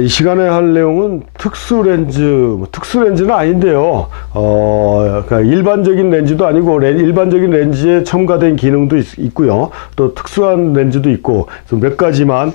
이 시간에 할 내용은 특수 렌즈, 특수 렌즈는 아닌데요. 그러니까 일반적인 렌즈도 아니고 일반적인 렌즈에 첨가된 기능도 있고요. 또 특수한 렌즈도 있고 몇 가지만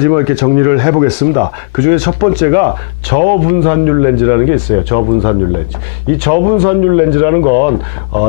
이렇게 정리를 해보겠습니다. 그 중에 첫 번째가 저분산율 렌즈라는 게 있어요. 저분산율 렌즈. 이 저분산율 렌즈라는 건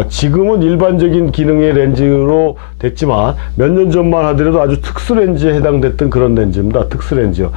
지금은 일반적인 기능의 렌즈로 됐지만 몇 년 전만 하더라도 아주 특수 렌즈에 해당됐던 그런 렌즈입니다. 특수 렌즈요.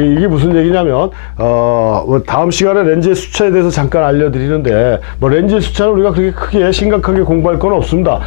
이게 무슨 얘기냐면 다음 시간에 렌즈의 수차에 대해서 잠깐 알려드리는데 렌즈의 수차는 우리가 그렇게 크게 심각하게 공부할 건 없습니다.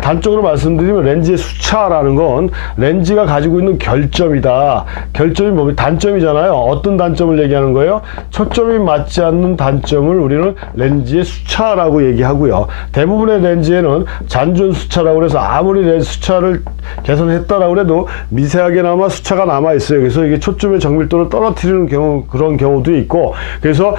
단적으로 말씀드리면 렌즈의 수차라는 건 렌즈가 가지고 있는 결점이다. 결점이 뭡니까? 단점이잖아요. 어떤 단점을 얘기하는 거예요? 초점이 맞지 않는 단점을 우리는 렌즈의 수차라고 얘기하고요. 대부분의 렌즈에는 잔존 수차라고 해서 아무리 렌즈 수차를 개선했다라고 해도 미세하게나마 수차가 남아 있어요. 그래서 이게 초점의 정밀도를 떨어뜨리는 그런 경우도 있고, 그래서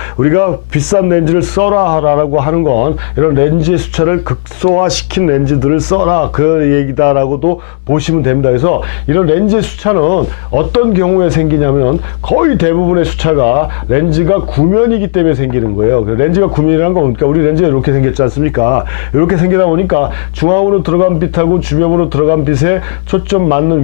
우리가 비싼 렌즈를 써라 라고 하는 건 이런 렌즈의 수차를 극소화시킨 렌즈들을 써라 그 얘기다라고도 보시면 됩니다. 그래서 이런 렌즈의 수차는 어떤 경우에 생기냐면 거의 대부분의 수차가 렌즈가 구면이기 때문에 생기는 거예요. 렌즈가 구면이라는 건 그러니까 우리 렌즈가 이렇게 생겼지 않습니까? 이렇게 생기다 보니까 중앙으로 들어간 빛하고 주변으로 들어간 빛에 초점 맞는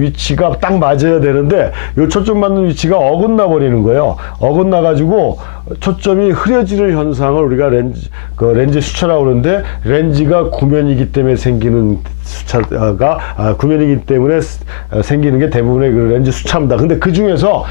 위치가 딱 맞아야 되는데 이 초점 맞는 위치가 어긋나 버리는 거예요. 어긋나 가지고 초점이 흐려지는 현상을 우리가 렌즈 수차라고 그러는데, 렌즈가 구면이기 때문에 생기는 수차가 구면이기 때문에 생기는 게 대부분의 그 렌즈 수차입니다. 근데 그 중에서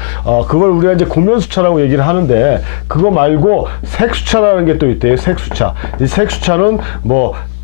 그걸 우리가 이제 구면 수차라고 얘기를 하는데, 그거 말고 색 수차라는 게 또 있대요. 색 수차. 이 색 수차는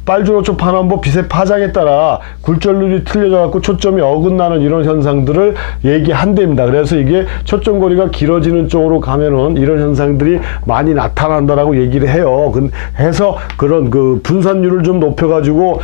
빨주노초 파남보 빛의 파장에 따라 굴절률이 틀려져 갖고 초점이 어긋나는 이런 현상들을 얘기한답니다. 그래서 이게 초점 거리가 길어지는 쪽으로 가면은 이런 현상들이 많이 나타난다라고 얘기를 해요. 해서 그런 그 분산율을 좀 높여가지고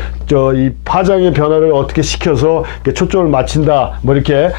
이 파장의 변화를 어떻게 시켜서 초점을 맞춘다. 이렇게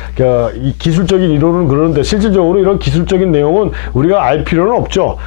이 기술적인 이론은 그러는데 실질적으로 이런 기술적인 내용은 우리가 알 필요는 없죠.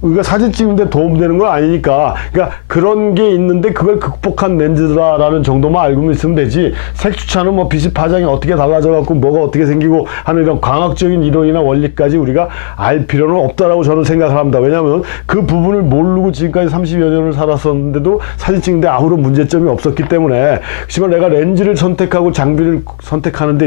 우리가 사진 찍는데 도움되는 건 아니니까. 그러니까 그런 게 있는데 그걸 극복한 렌즈다라는 정도만 알고 있으면 되지, 색수차는 빛의 파장이 어떻게 달라져 갖고 뭐가 어떻게 생기고 하는 이런 과학적인 이론이나 원리까지 우리가 알 필요는 없다라고 저는 생각을 합니다. 왜냐하면 그 부분을 모르고 지금까지 30여 년을 살았었는데도 사진 찍는데 아무런 문제점이 없었기 때문에, 그렇지만 내가 렌즈를 선택하고 장비를 선택하는 데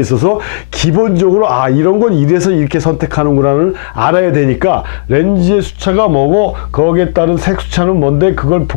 있어서 기본적으로 이런 건 이래서 이렇게 선택하는구나를 알아야 되니까, 렌즈의 수차가 뭐고 거기에 따른 색수차는 뭔데 그걸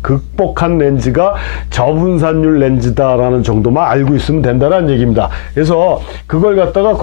극복한 렌즈가 저분산율 렌즈다라는 정도만 알고 있으면 된다는 얘기입니다. 그래서 그걸 갖다가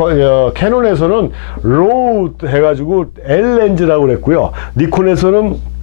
캐논에서는 로우 해가지고 L 렌즈라고 그랬고요. 니콘에서는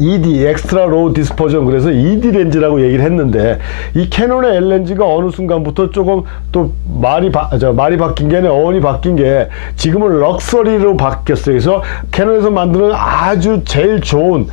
ED, 엑스트라 로우 디스퍼전, 그래서 ED 렌즈라고 얘기를 했는데, 이 캐논의 L 렌즈가 어느 순간부터 조금 또 말이 바뀐 게 아니라 어원이 바뀐 게 지금은 럭셔리로 바뀌었어요. 그래서 캐논에서 만드는 아주 제일 좋은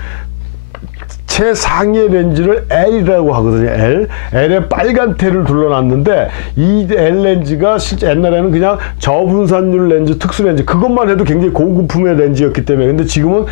최상의 렌즈를 L이라고 하거든요. L에 빨간 테를 둘러놨는데, 이 L 렌즈가 실제 옛날에는 그냥 저분산율 렌즈, 특수 렌즈, 그것만 해도 굉장히 고급품의 렌즈였기 때문에, 근데 지금은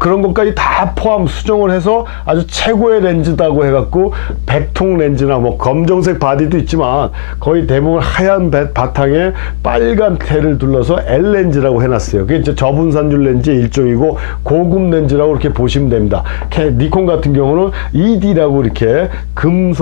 그런 것까지 다 포함 수정을 해서 아주 최고의 렌즈다고 해갖고 백통 렌즈나 검정색 바디도 있지만 거의 대부분 하얀 바탕에 빨간 테를 둘러서 L 렌즈라고 해놨어요. 그게 이제 저분산율 렌즈의 일종이고 고급 렌즈라고 이렇게 보시면 됩니다. 니콘 같은 경우는 ED라고 이렇게 금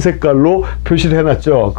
색깔로 표시를 해놨죠.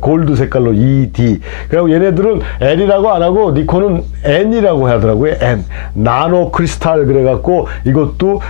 골드 색깔로 ED. 그리고 얘네들은 L이라고 안 하고 니콘은 N이라고 하더라고요. N. 나노 크리스탈 그래갖고 이것도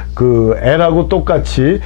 L하고 똑같이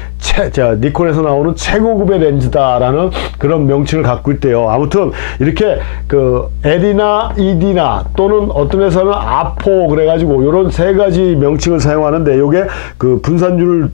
니콘에서 나오는 최고급의 렌즈다라는 그런 명칭을 갖고 있대요. 아무튼 이렇게 L이나 ED나 또는 어떤 회사는 아포 그래가지고 이런 세 가지 명칭을 사용하는데, 요게 분산율을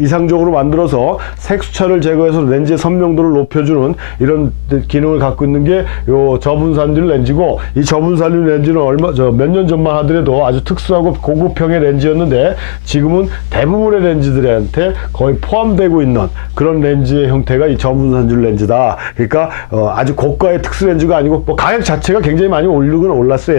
이상적으로 만들어서 색수차를 제거해서 렌즈의 선명도를 높여주는 이런 기능을 갖고 있는 게 요 저분산율 렌즈고, 이 저분산율 렌즈는 몇 년 전만 하더라도 아주 특수하고 고급형의 렌즈였는데 지금은 대부분의 렌즈들한테 거의 포함되고 있는 그런 렌즈의 형태가 이 저분산율 렌즈다. 그러니까 아주 고가의 특수 렌즈가 아니고 가격 자체가 굉장히 많이 올랐어요.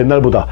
옛날보다.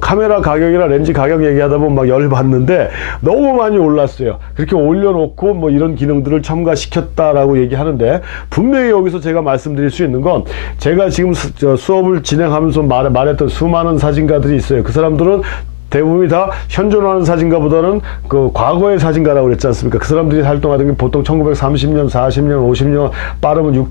카메라 가격이나 렌즈 가격 얘기하다 보면 막 열받는데 너무 많이 올랐어요. 그렇게 이렇게 올려놓고 뭐 이런 기능들을 첨가시켰다라고 얘기하는데, 분명히 여기서 제가 말씀드릴 수 있는 건, 제가 지금 수업을 진행하면서 말했던 수많은 사진가들이 있어요. 그 사람들은 대부분이 다 현존하는 사진가보다는 그 과거의 사진가라고 그랬지 않습니까? 그 사람들이 활동하던 게 보통 1930년, 40년, 50년, 빠르면 6,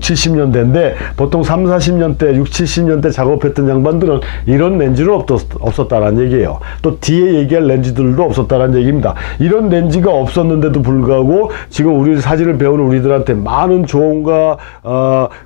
70년대인데, 보통 3, 40년대, 6, 70년대 작업했던 양반들은 이런 렌즈는 없었다라는 얘기예요. 또 뒤에 얘기할 렌즈들도 없었다라는 얘기입니다. 이런 렌즈가 없었는데도 불구하고 지금 우리 사진을 배우는 우리들한테 많은 조언과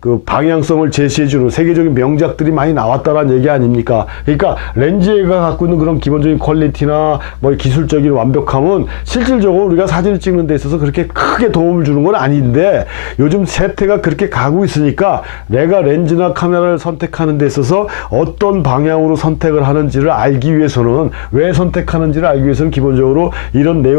그 방향성을 제시해주는 세계적인 명작들이 많이 나왔다라는 얘기 아닙니까? 그러니까 렌즈가 갖고 있는 그런 기본적인 퀄리티나 뭐 기술적인 완벽함은 실질적으로 우리가 사진을 찍는 데 있어서 그렇게 크게 도움을 주는 건 아닌데, 요즘 세태가 그렇게 가고 있으니까 내가 렌즈나 카메라를 선택하는 데 있어서 어떤 방향으로 선택을 하는지를 알기 위해서는, 왜 선택하는지를 알기 위해서는 기본적으로 이런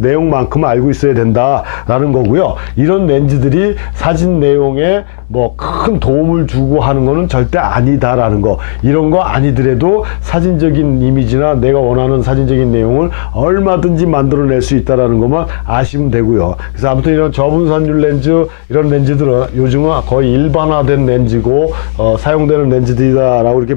내용만큼 알고 있어야 된다라는 거고요. 이런 렌즈들이 사진 내용에 뭐 큰 도움을 주고 하는 거는 절대 아니다라는 거. 이런 거 아니더라도 사진적인 이미지나 내가 원하는 사진적인 내용을 얼마든지 만들어낼 수 있다라는 것만 아시면 되고요. 그래서 아무튼 이런 저분산율 렌즈, 이런 렌즈들은 요즘은 거의 일반화된 렌즈고 사용되는 렌즈들이다라고 이렇게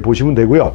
보시면 되고요.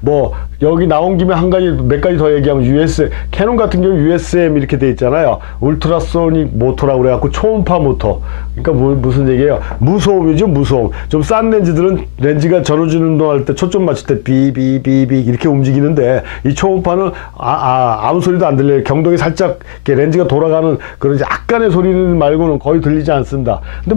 뭐 여기 나온 김에 몇 가지 더 얘기하면, 캐논 같은 경우 USM 이렇게 돼 있잖아요. 울트라소닉 모터라고 그래갖고 초음파 모터. 그러니까 무슨 얘기예요? 무소음이죠, 무소음. 좀 싼 렌즈들은 렌즈가 전후진 운동할 때 초점 맞출 때 비비비비 이렇게 움직이는데, 이 초음파는 아무 소리도 안 들려요. 경동이 살짝 이렇게 렌즈가 돌아가는 그런 약간의 소리는 말고는 거의 들리지 않습니다. 근데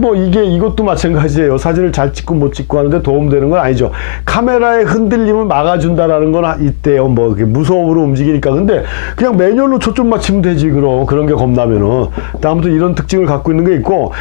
뭐 이것도 마찬가지예요. 사진을 잘 찍고 못 찍고 하는데 도움되는 건 아니죠. 카메라의 흔들림을 막아준다라는 건 있대요. 뭐 무소음으로 움직이니까. 근데 그냥 매뉴얼로 초점 맞추면 되지. 그럼 그런 게 겁나면은. 아무튼 이런 특징을 갖고 있는 게 있고,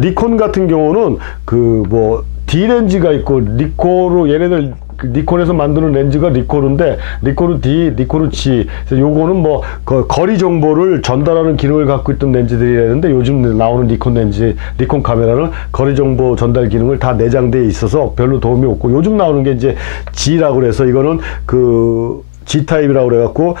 니콘 같은 경우는 그 뭐 D 렌즈가 있고, 니코로 얘네들 니콘에서 만드는 렌즈가 니코르인데, 니코르 D, 니코르 G. 그래서 요거는 뭐 거리 정보를 전달하는 기능을 갖고 있던 렌즈들이라는데, 요즘 나오는 니콘 렌즈, 니콘 카메라는 거리 정보 전달 기능을 다 내장되어 있어서 별로 도움이 없고, 요즘 나오는 게 이제 G라고 그래서, 이거는 그 G타입이라고 그래갖고,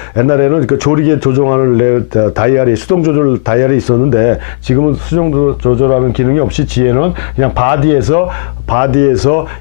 옛날에는 그 조리개 조정하는 다이얼이, 수동 조절 다이얼이 있었는데, 지금은 수동 조절하는 기능이 없이 G에는 그냥 바디에서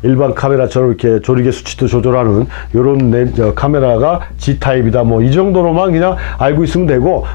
일반 카메라처럼 이렇게 조리개 수치도 조절하는 요런 카메라가 G타입이다. 뭐 이 정도로만 그냥 알고 있으면 되고,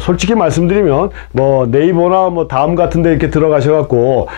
솔직히 말씀드리면 뭐 네이버나 뭐 다음 같은 데 이렇게 들어가셔갖고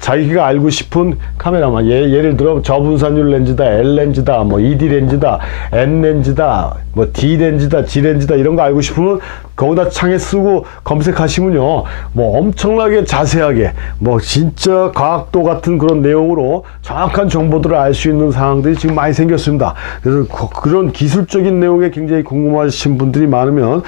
자기가 알고 싶은 카메라만, 예를 들어 저분산율 렌즈다, L 렌즈다, 뭐 ED 렌즈다, N 렌즈다, 뭐 D 렌즈다, G 렌즈다, 이런 거 알고 싶으면 거기다 창에 쓰고 검색하시면요, 뭐 엄청나게 자세하게, 뭐 진짜 과학도 같은 그런 내용으로 정확한 정보들을 알 수 있는 상황들이 지금 많이 생겼습니다. 그래서 그런 기술적인 내용에 굉장히 궁금하신 분들이 많으면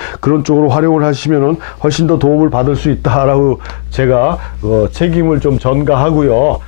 그런 쪽으로 활용을 하시면은 훨씬 더 도움을 받을 수 있다라고 제가 책임을 좀 전가하고요.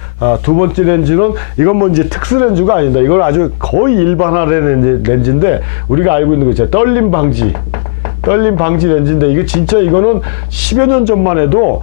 두 번째 렌즈는, 이건 뭐 이제 특수 렌즈가 아닙니다. 이건 아주 거의 일반화된 렌즈인데, 우리가 알고 있는 거 있죠. 떨림 방지 렌즈인데, 이게 진짜 이거는 10여 년 전만 해도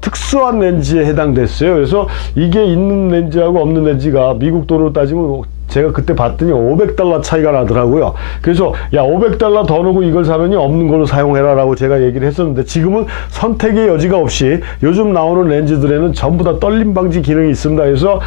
특수한 렌즈에 해당됐어요. 그래서 이게 있는 렌즈하고 없는 렌즈가 미국 돈으로 따지면, 제가 그때 봤더니 $500 차이가 나더라고요. 그래서 야, $500 더 넣고 이걸 사느니 없는 걸로 사용해라 라고 제가 얘기를 했었는데, 지금은 선택의 여지가 없이 요즘 나오는 렌즈들에는 전부 다 떨림 방지 기능이 있습니다. 그래서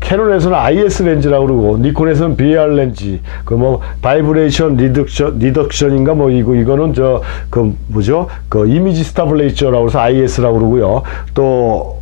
캐논에서는 IS 렌즈라고 그러고, 니콘에서는 BR 렌즈, 그 뭐 바이브레이션 리덕션인가 뭐 이거는 이미지 스타블레이저라고 해서 IS라고 그러고요. 또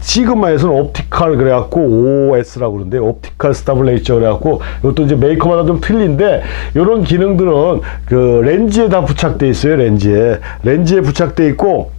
시그마에서는 옵티컬 그래갖고 OS라고 그러는데, 옵티컬 스타블레이저 그래갖고, 이것도 이제 메이커마다 좀 틀린데, 이런 기능들은 그 렌즈에 다 부착돼 있어요. 렌즈에 부착돼 있고,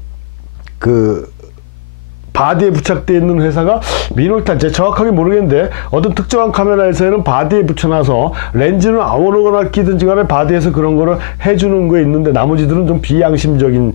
바디에 부착되어 있는 회사가 미놀탄, 제가 정확하게 모르겠는데, 어떤 특정한 카메라에서는 바디에 붙여놔서 렌즈는 아무거나 끼든지 간에 바디에서 그런 거를 해주는 거 있는데, 나머지들은 좀 비양심적인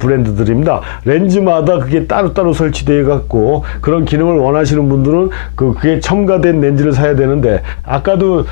브랜드들입니다. 렌즈마다 그게 따로따로 설치되어 갖고 그런 기능을 원하시는 분들은 그게 첨가된 렌즈를 사야 되는데, 아까도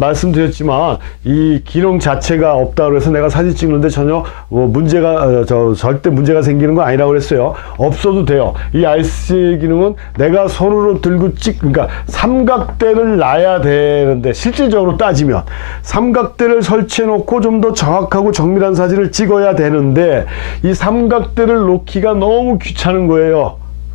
말씀드렸지만 이 기능 자체가 없다 그래서 내가 사진 찍는데 전혀 문제가 절대 문제가 생기는 거 아니라고 그랬어요. 없어도 돼요. 이 IC 기능은 내가 손으로 들고 그러니까 삼각대를 놔야 되는데, 실질적으로 따지면 삼각대를 설치해 놓고 좀 더 정확하고 정밀한 사진을 찍어야 되는데 이 삼각대를 놓기가 너무 귀찮은 거예요.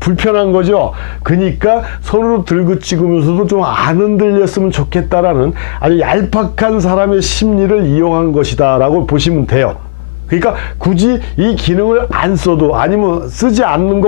불편한 거죠. 그러니까 손으로 들고 찍으면서도 좀 안 흔들렸으면 좋겠다라는 아주 얄팍한 사람의 심리를 이용한 것이다 라고 보시면 돼요. 그러니까 굳이 이 기능을 안 써도, 아니면 쓰지 않는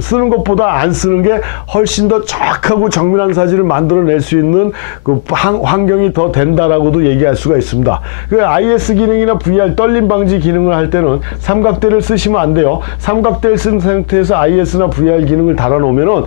쓰는 것보다 안 쓰는 게 훨씬 더 정확하고 정밀한 사진을 만들어낼 수 있는 그 환경이 더 된다라고도 얘기할 수가 있습니다. 그 IS 기능이나 VR 떨림 방지 기능을 할 때는 삼각대를 쓰시면 안 돼요. 삼각대를 쓴 상태에서 IS나 VR 기능을 달아놓으면은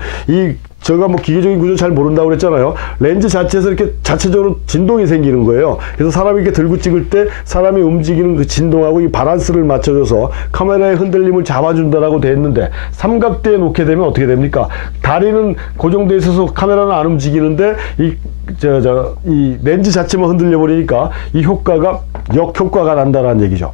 제가 뭐 기계적인 구조 잘 모른다고 그랬잖아요. 렌즈 자체에서 이렇게 자체적으로 진동이 생기는 거예요. 그래서 사람이 이렇게 들고 찍을 때 사람이 움직이는 그 진동하고 이 바란스를 맞춰줘서 카메라의 흔들림을 잡아준다라고 돼 있는데, 삼각대에 놓게 되면 어떻게 됩니까? 다리는 고정돼 있어서 카메라는 안 움직이는데 이 렌즈 자체만 흔들려 버리니까 이 효과가 역효과가 난다라는 얘기죠.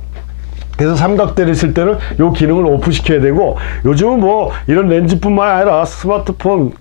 그래서 삼각대를 쓸 때는 이 기능을 오프 시켜야 되고, 요즘은 뭐 이런 렌즈뿐만 아니라 스마트폰,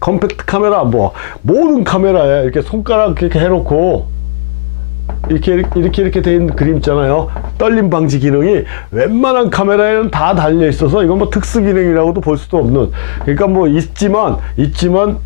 컴팩트 카메라, 뭐 모든 카메라에 이렇게 손가락 이렇게 해놓고 이렇게 돼 있는 그림 있잖아요. 떨림 방지 기능이 웬만한 카메라에는 다 달려 있어서 이건 뭐 특수 기능이라고도 볼 수도 없는, 그러니까 뭐 있지만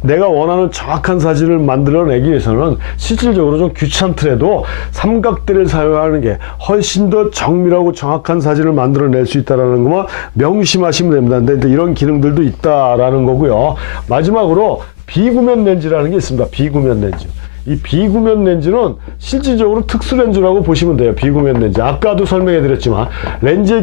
내가 원하는 정확한 사진을 만들어내기 위해서는 실질적으로 좀 귀찮더라도 삼각대를 사용하는 게 훨씬 더 정밀하고 정확한 사진을 만들어낼 수 있다는 것만 명심하시면 됩니다. 근데 이런 기능들도 있다라는 거고요. 마지막으로 비구면 렌즈라는 게 있습니다. 비구면 렌즈. 이 비구면 렌즈는 실질적으로 특수 렌즈라고 보시면 돼요. 비구면 렌즈. 아까도 설명해 드렸지만 렌즈의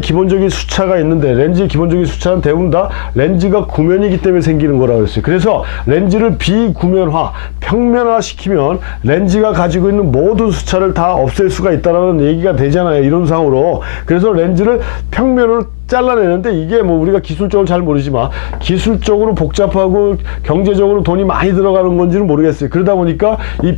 기본적인 수차가 있는데, 렌즈의 기본적인 수차는 대부분 다 렌즈가 구면이기 때문에 생기는 거라고 했어요. 그래서 렌즈를 비구면화, 평면화 시키면 렌즈가 가지고 있는 모든 수차를 다 없앨 수가 있다는 얘기가 되잖아요, 이론상으로. 그래서 렌즈를 평면으로 잘라내는데, 이게 뭐 우리가 기술적으로 잘 모르지만 기술적으로 복잡하고 경제적으로 돈이 많이 들어가는 건지는 모르겠어요. 그러다 보니까 이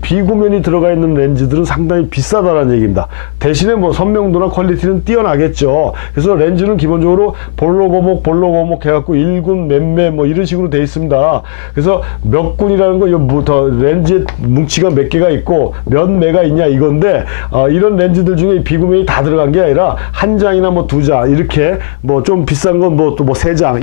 비구면이 들어가 있는 렌즈들은 상당히 비싸다는 얘기입니다. 대신에 뭐 선명도나 퀄리티는 뛰어나겠죠. 그래서 렌즈는 기본적으로 볼록오목 해갖고 1군 몇매 뭐 이런 식으로 돼 있습니다. 그래서 몇 군이라는 거, 렌즈에 뭉치가 몇 개가 있고 몇 매가 있냐 이건데, 이런 렌즈들 중에 비구면이 다 들어간 게 아니라 한 장이나 뭐 두 장, 이렇게 뭐 좀 비싼 건 뭐 또 뭐 세 장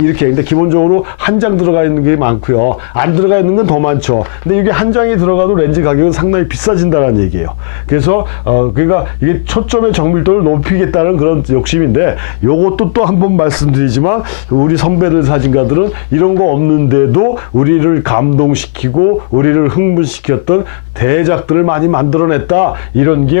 이렇게. 근데 기본적으로 한 장 들어가 있는 게 많고요. 안 들어가 있는 건 더 많죠. 근데 이게 한 장이 들어가도 렌즈 가격은 상당히 비싸진다는 얘기예요. 그래서 그러니까 이게 초점의 정밀도를 높이겠다는 그런 욕심인데, 요것도 또 한 번 말씀드리지만 우리 선배들 사진가들은 이런 거 없는데도 우리를 감동시키고 우리를 흥분시켰던 대작들을 많이 만들어냈다. 이런 게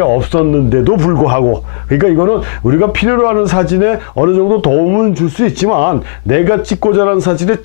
없었는데도 불구하고, 그러니까 이거는 우리가 필요로 하는 사진에 어느 정도 도움은 줄 수 있지만 내가 찍고자 하는 사진에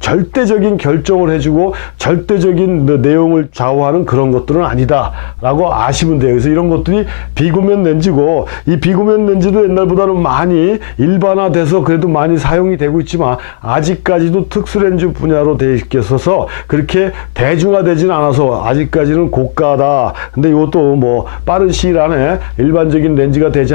절대적인 결정을 해주고 절대적인 내용을 좌우하는 그런 것들은 아니다 라고 아시면 돼요. 그래서 이런 것들이 비구면 렌즈고, 이 비구면 렌즈도 옛날보다는 많이 일반화돼서 그래도 많이 사용이 되고 있지만 아직까지도 특수 렌즈 분야로 돼 있어서 그렇게 대중화되진 않아서 아직까지는 고가다. 근데 이것도 뭐 빠른 시일 안에 일반적인 렌즈가 되지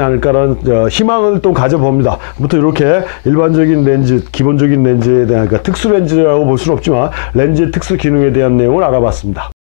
않을까라는 희망을 또 가져봅니다. 아무튼 이렇게 일반적인 렌즈, 기본적인 렌즈에 대한, 그러니까 특수 렌즈라고 볼 수는 없지만 렌즈의 특수 기능에 대한 내용을 알아봤습니다.